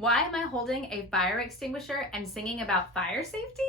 Why am I holding a fire extinguisher and singing about fire safety?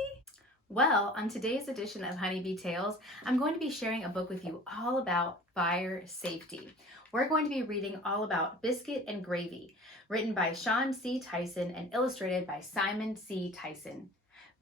Well, on today's edition of Honeybee Tales, I'm going to be sharing a book with you all about fire safety. We're going to be reading all about Biscuit and Gravy, written by Shaun C. Tyson and illustrated by Simon C. Tyson.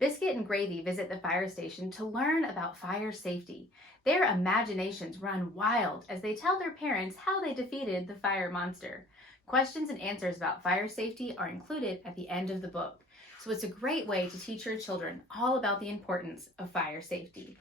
Biscuit and Gravy visit the fire station to learn about fire safety. Their imaginations run wild as they tell their parents how they defeated the fire monster. Questions and answers about fire safety are included at the end of the book, so it's a great way to teach your children all about the importance of fire safety.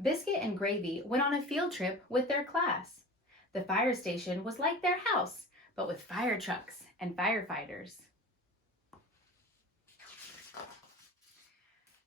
Biscuit and Gravy went on a field trip with their class. The fire station was like their house, but with fire trucks and firefighters.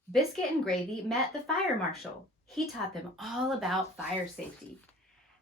Biscuit and Gravy met the fire marshal. He taught them all about fire safety.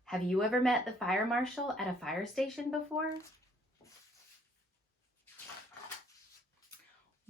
Have you ever met the fire marshal at a fire station before?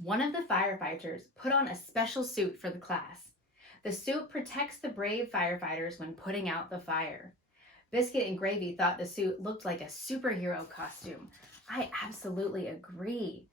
One of the firefighters put on a special suit for the class. The suit protects the brave firefighters when putting out the fire. Biscuit and Gravy thought the suit looked like a superhero costume. I absolutely agree.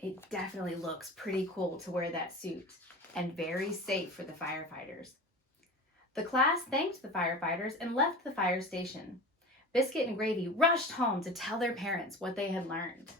It definitely looks pretty cool to wear that suit and very safe for the firefighters. The class thanked the firefighters and left the fire station. Biscuit and Gravy rushed home to tell their parents what they had learned.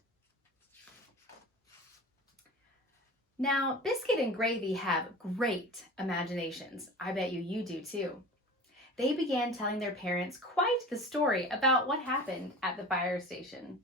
Now, Biscuit and Gravy have great imaginations. I bet you do too. They began telling their parents quite the story about what happened at the fire station.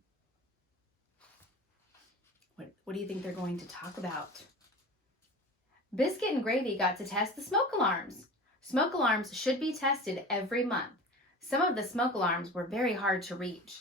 What do you think they're going to talk about? Biscuit and Gravy got to test the smoke alarms. Smoke alarms should be tested every month. Some of the smoke alarms were very hard to reach.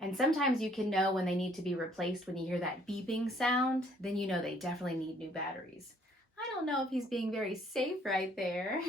And sometimes you can know when they need to be replaced when you hear that beeping sound, then you know they definitely need new batteries. I don't know if he's being very safe right there.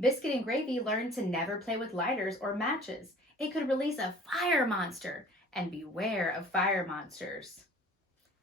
Biscuit and Gravy learned to never play with lighters or matches. It could release a fire monster, and beware of fire monsters.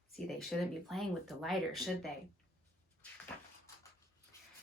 See, they shouldn't be playing with the lighter, should they?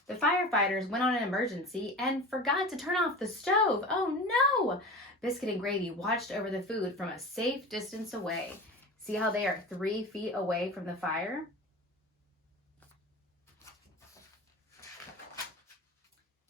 The firefighters went on an emergency and forgot to turn off the stove. Oh no! Biscuit and Gravy watched over the food from a safe distance away. See how they are 3 feet away from the fire?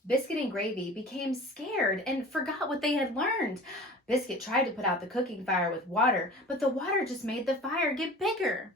Biscuit and Gravy became scared and forgot what they had learned. Biscuit tried to put out the cooking fire with water, but the water just made the fire get bigger.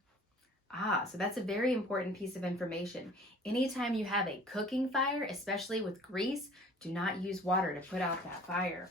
So that's a very important piece of information. Anytime you have a cooking fire, especially with grease, do not use water to put out that fire.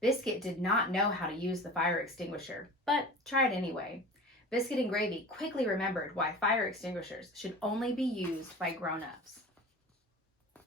Biscuit did not know how to use the fire extinguisher, but tried anyway. Biscuit and Gravy quickly remembered why fire extinguishers should only be used by grown-ups.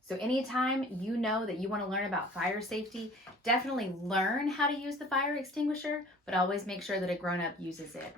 So anytime you know that you want to learn about fire safety, definitely learn how to use the fire extinguisher, but always make sure that a grown-up uses it.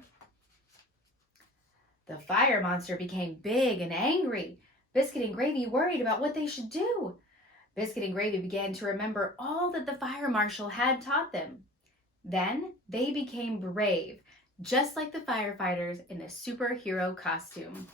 The fire monster became big and angry. Biscuit and Gravy worried about what they should do. Biscuit and Gravy began to remember all that the fire marshal had taught them. Then they became brave, just like the firefighters in the superhero costume.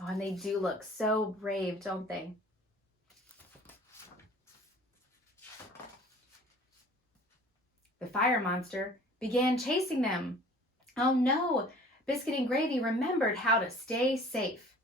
Oh, and they do look so brave, don't they? The fire monster began chasing them. Oh no! Biscuit and Gravy remembered how to stay safe.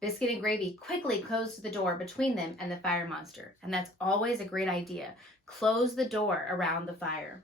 Biscuit and Gravy quickly closed the door between them and the fire monster, and that's always a great idea. Close the door around the fire.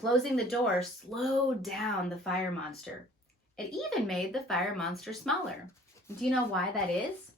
Closing the door slowed down the fire monster. It even made the fire monster smaller. Do you know why that is?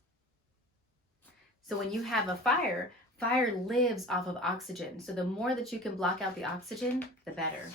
So when you have a fire, fire lives off of oxygen. So the more that you can block out the oxygen, the better.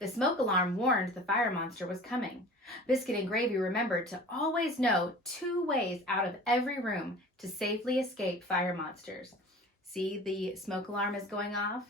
The smoke alarm warned the fire monster was coming. Biscuit and Gravy remembered to always know 2 ways out of every room to safely escape fire monsters. See, the smoke alarm is going off.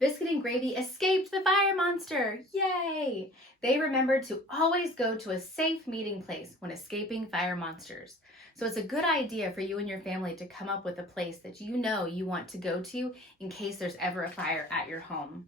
Biscuit and Gravy escaped the fire monster. Yay! They remembered to always go to a safe meeting place when escaping fire monsters. So it's a good idea for you and your family to come up with a place that you know you want to go to in case there's ever a fire at your home.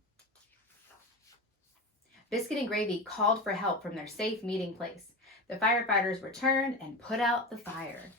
Biscuit and Gravy called for help from their safe meeting place. The firefighters returned and put out the fire.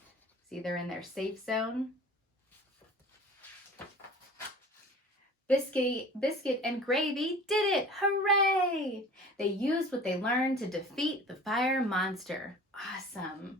See, they're in their safe zone. Biscuit and Gravy did it! Hooray! They used what they learned to defeat the fire monster. Awesome.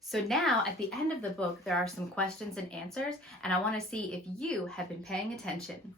So now at the end of the book, there are some questions and answers, and I want to see if you have been paying attention.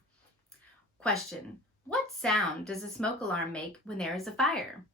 Question: what sound does a smoke alarm make when there is a fire?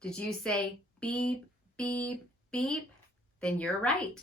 Did you say beep, beep, beep? Then you're right.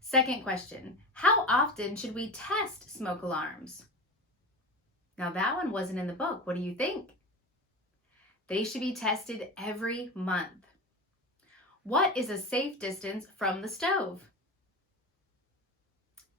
Second question: how often should we test smoke alarms? Now that one wasn't in the book. What do you think? They should be tested every month. What is a safe distance from the stove?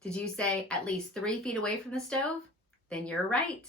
Did you say at least 3 feet away from the stove? Then you're right.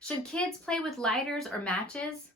Should kids play with lighters or matches?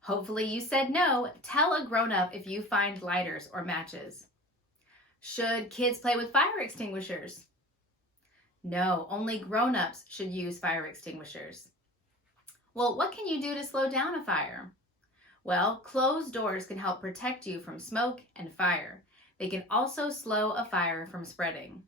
Hopefully you said no. Tell a grown-up if you find lighters or matches. Should kids play with fire extinguishers? No, only grown-ups should use fire extinguishers. Well, what can you do to slow down a fire? Well, closed doors can help protect you from smoke and fire. They can also slow a fire from spreading.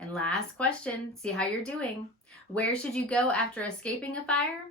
And last question, see how you're doing. Where should you go after escaping a fire?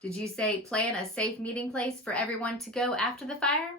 Did you say plan a safe meeting place for everyone to go after the fire?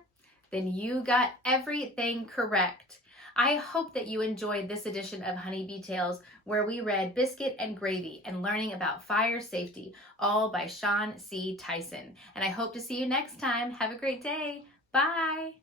Then you got everything correct. I hope that you enjoyed this edition of Honeybee Tales, where we read Biscuit and Gravy and learning about fire safety, all by Shaun C. Tyson. And I hope to see you next time. Have a great day. Bye.